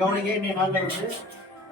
கவனிங்க, இன்னைய நாளில் வந்து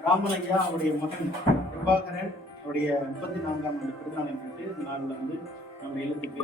ராமன் ஐயா அவருடைய மகன் பிரபாகரன் அவருடைய 34ஆம் ஆண்டு பிறந்தநாளை முன்னிட்டு இந்த நாளில் வந்து நம்ம இல்லத்துக்கு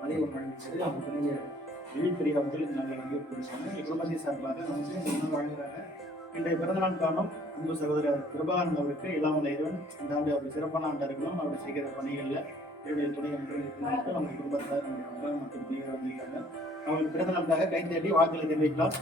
மதிய உணவு வழங்கிச்சது. அவங்க துணைவியர் விழிப்பிரியா அவர்கள் இந்த நாளில் வந்து கொடுத்தாங்க. எங்கள் குடும்பத்தின் சார்பாக நமக்கு இந்த உணவு வழங்குறாங்க. இன்றைய பிறந்தநாள் காரணம் அன்பு சகோதரர் பிரபாகரன் அவருக்கு எல்லாம் வல்ல இறைவன் இந்த ஆண்டு அவர் சிறப்பான ஆண்டாக இருக்கணும். அவர் செய்கிற பணிகளில் என்னுடைய துணை அமைச்சர் அவங்க குடும்பத்தார் நம்முடைய அப்பா மற்றும் பிள்ளைகள் வந்திருக்காங்க. அவங்களுக்கு பிறந்த நாளுக்காக கை தேடி வாழ்த்துக்களை தெரிவிக்கலாம்.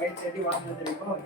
கை தேடி வாழ்த்துக்களை தெரிவிப்போம்.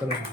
சொல்லுங்க.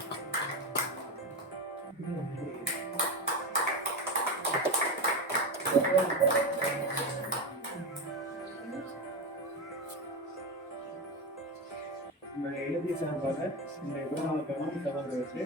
இந்த எழுதிய சார்பாக இந்த பிறந்தநாளுக்கான சகோதரருக்கு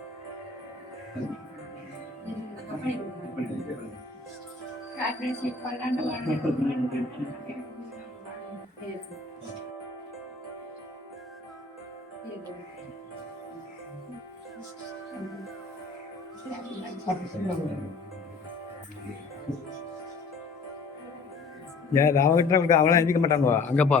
அவங்ககிட்ட அவளாம் எந்திக்க மாட்டாங்க. அங்கப்பா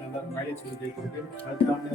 நல்லா மழை சொல்லி கொடுத்து அடுத்த ஆண்டு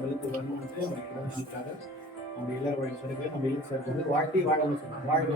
வெளுத்து வரணும்ட்டு அவருக்கு நம்ம எல்லாரும் சொல்லி நம்ம எழுதி சார் வந்து வாழ்த்தி வாழணும் வாழ்க்கை